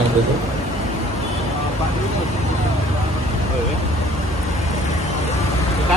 काय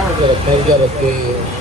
म्हटलं रत्नागिरीच्या रस्ते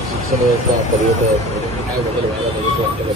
शिक्षण व्यवस्था पर्यटक काय बदल व्हायला पाहिजे असं वाटतं का?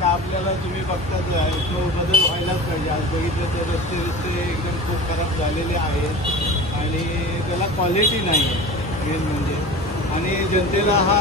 का आपल्याला तुम्ही बघताच आहे तो बदल व्हायलाच पाहिजे. आज बघितलं तर रस्ते एकदम खूप खराब झालेले आहेत आणि त्याला क्वालिटी नाही आहे मेन म्हणजे. आणि जनतेला हा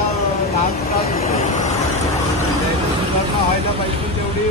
लहान त्रास होतो. सुधारणा व्हायला पाहिजे तेवढी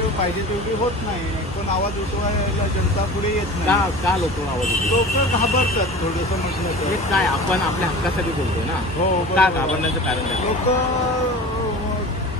तेवढी होत नाही. पण आवाज उठवायला जनता पुढे येत नाही. का लोक आवाज लोक घाबरतात थोडंसं म्हटलं तर. काय आपण आपल्या हक्कासाठी बोलतोय ना. हो, का घाबरण्याचं कारण काय? लोक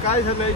काय झालंय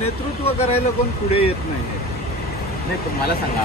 नेतृत्व करायला कोण पुढे येत नाही. नाही मला सांगा,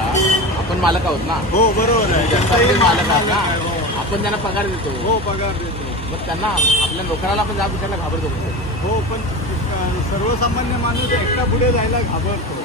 आपण मालक आहोत ना. हो बरोबर आहे. जनताही मालक आहोत ना. हो. आपण त्यांना पगार देतो. हो पगार देतो. मग त्यांना आपल्या नोकराला आपण जाब विचारायला घाबरतो. हो पण सर्वसामान्य माणूस एकटा पुढे जायला घाबरतो.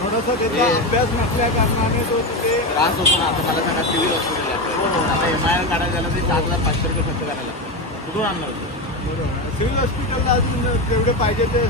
थोडासा त्याचा अभ्यास नसल्या कारणाने तो तिथे त्रास होतो ना. आता मला सांगा सिव्हिल हॉस्पिटल आता MIR काढायला झालं ते 4,500 रुपये खर्च करायला लागतो. कुठून आणणार होतो? बरोबर. सिव्हिल हॉस्पिटलला अजून तेवढे पाहिजे ते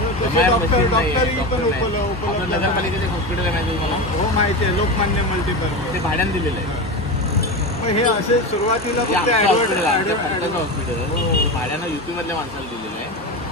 डॉक्टरही पण उपलब्ध. नगरपालिकेचे हॉस्पिटल आहे माहिती मला. हो माहिती आहे. लोकमान्य मल्टीपर्पज ते भाड्याने दिलेलं आहे. हे असे सुरुवातीला हॉस्पिटल भाड्यानं UP मधल्या माणसाला दिलेलं आहे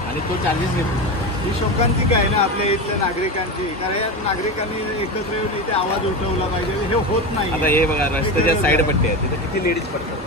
आणि तो चार्जेस घेतो. ही शोकांतिक आहे ना आपल्या इथल्या नागरिकांची. कारण या नागरिकांनी एकत्र येऊन इथे आवाज उठवला पाहिजे. हे होत नाही. आता हे बघा रस्त्याच्या साईड पट्टे आहेत तिथे किती लेडीज पडतात.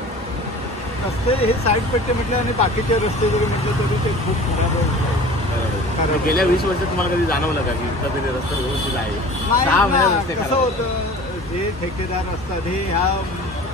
रस्ते हे साईड पट्टे म्हटले आणि बाकीचे रस्ते जरी म्हटलं तरी ते खूप खराब कारण गेल्या 20 वर्षात तुम्हाला कधी जाणवलं का की इथं तरी रस्ता व्यवस्थित आहे? 6 महिन्यात रस्ते कसं होतं. जे ठेकेदार असतात हे ह्या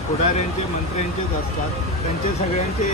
पुढाऱ्यांचे मंत्र्यांचेच असतात. त्यांचे सगळ्यांचे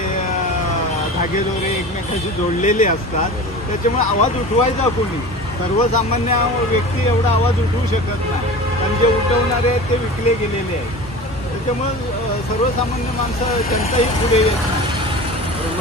धागेदोरे एकमेकांशी जोडलेले असतात. त्याच्यामुळे आवाज उठवायचा कोणी. सर्वसामान्य व्यक्ती एवढा आवाज उठवू शकत नाही. कारण जे उठवणारे आहेत ते विकले गेलेले आहेत. त्याच्यामुळे सर्वसामान्य माणसं जनताही पुढे येत नाही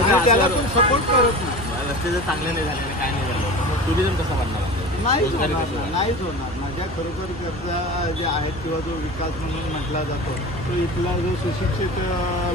आणि त्याला पण सपोर्ट करत नाही. रस्ते जर चांगले नाही झाले आणि काय नाही झालं मग टुरिझम कसं वाढणार? नाहीच होणार. माझ्या खरोखर गरजा ज्या आहेत किंवा जो विकास म्हणून म्हटला जातो तो इथला जो सुशिक्षित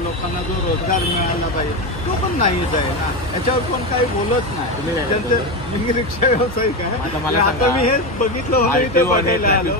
लोकांना जो रोजगार मिळाला पाहिजे तो पण नाहीच आहे ना. याच्यावर कोण काही बोलत नाही. त्यांचं रिक्षा व्यावसायिक आहे. आता मी हे बघितलं होतं इथे बघायला आलो.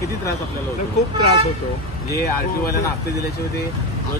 किती त्रास आपल्याला खूप त्रास होतो. जे RTO वाल्यांना हप्ते दिल्याशिवाय ते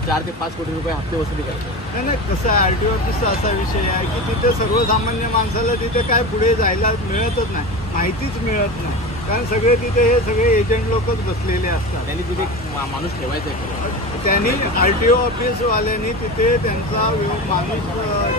4 ते 5 कोटी रुपये हप्ते वसुली करतात. नाही कसं आहे RTO ऑफिसचा असा विषय आहे की तिथे सर्वसामान्य माणसाला तिथे काय पुढे जायला मिळतच नाही. माहितीच मिळत नाही. कारण सगळे तिथे हे सगळे एजंट लोकच बसलेले असतात. त्यांनी तिथे माणूस ठेवायचा आहे. त्यांनी RTO ऑफिसवाल्यांनी तिथे त्यांचा माणूस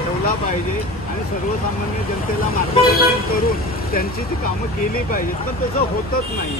ठेवला पाहिजे आणि सर्वसामान्य जनतेला मार्गदर्शन करून त्यांची ती कामं केली पाहिजेत. पण तसं होतच नाही.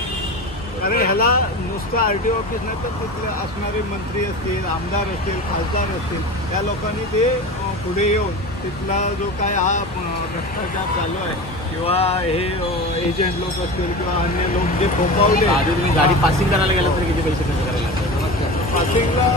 कारण ह्याला नुसतं RTO ऑफिस नाही तर तिथले असणारे मंत्री असतील, आमदार असतील, खासदार असतील या लोकांनी ते पुढे येऊन तिथला जो काय हा भ्रष्टाचार चालू आहे किंवा हे एजंट लोक असतील किंवा अन्य लोक जे फोपावले. आधी तुम्ही गाडी पासिंग करायला गेलं तर किती पैसे खर्च करायला लागतात? पासिंगला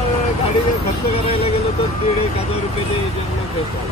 गाडी खर्च करायला गेलो तर 1,500 रुपये एजंट लोक घेतात.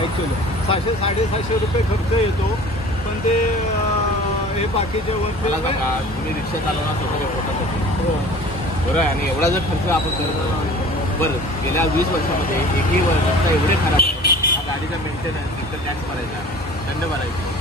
ॲक्च्युली 600-750 रुपये खर्च येतो. पण ते हे बाकीचे मला सांगा तुम्ही रिक्षा चालवणार स्वतःच्या पोटासाठी. हो बरं आहे. आणि एवढा जर खर्च आपण करतो बरं गेल्या 20 वर्षामध्ये एकही रस्ता एवढे खराब आहे. हा गाडीचा मेंटेनन्स एकतर टॅक्स भरायचा, दंड भरायचा.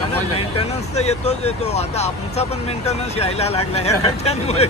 मेंटेनन्स तर येतो. आता आमचा पण मेंटेनन्स यायला लागला या खड्ड्यांमुळे.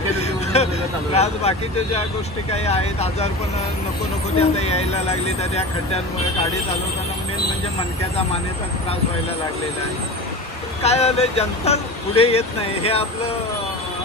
आज बाकीच्या ज्या गोष्टी काही आहेत आजार पण नको ते आता यायला लागले. तर या खड्ड्यांमुळे गाडी चालवताना मेन म्हणजे मणक्याचा मानेचा त्रास व्हायला लागलेला आहे. काय झालं जनता पुढे येत नाही हे आपलं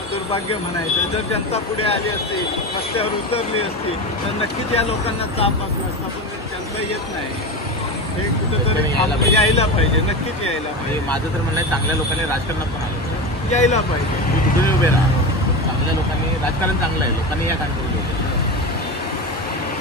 दुर्भाग्य म्हणायचं. जर जनता पुढे आली असती, रस्त्यावर उतरली असती तर नक्कीच या लोकांना चाप बसला असता. पण जनता येत नाही. हे कुठेतरी यायला पाहिजे. नक्कीच यायला पाहिजे. माझं तर म्हणणं आहे चांगल्या लोकांनी राजकारणात पण यायला पाहिजे. कुठून उभे राहा. चांगल्या लोकांनी राजकारण चांगलं आहे. लोकांनी या कार्यक्रम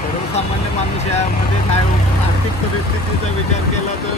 सर्वसामान्य माणूस यामध्ये नाही. आर्थिक परिस्थितीचा विचार केला तर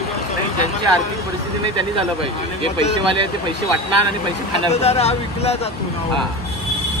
ज्यांची आर्थिक परिस्थिती नाही त्यांनी झालं पाहिजे. जे पैसेवाले आहेत ते पैसे वाटणार आणि पैसे खाणार. मतदार हा विकला जातो ना.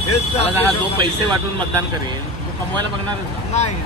हेच सांगा जो पैसे वाटून मतदान करेल तो कमवायला बघणारच नाही.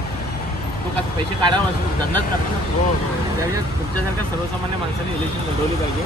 तो कसं पैसे काढावा धंदाच करणार. हो त्यावेळेस तुमच्यासारख्या सर्वसामान्य माणसाने इलेक्शन लढवली पाहिजे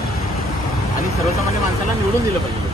आणि सर्वसामान्य माणसाला निवडून दिलं पाहिजे.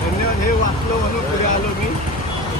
धन्यवाद. हे वाचलं म्हणून पुढे आलो मी.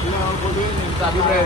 तुमचा अभिप्राय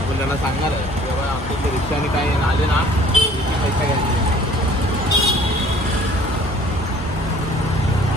आपण त्यांना सांगणार आहे की बाबा आमच्या इथे रिक्षाने काय आले ना पैसा घ्यायचे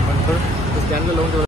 पण स्टँडला लावून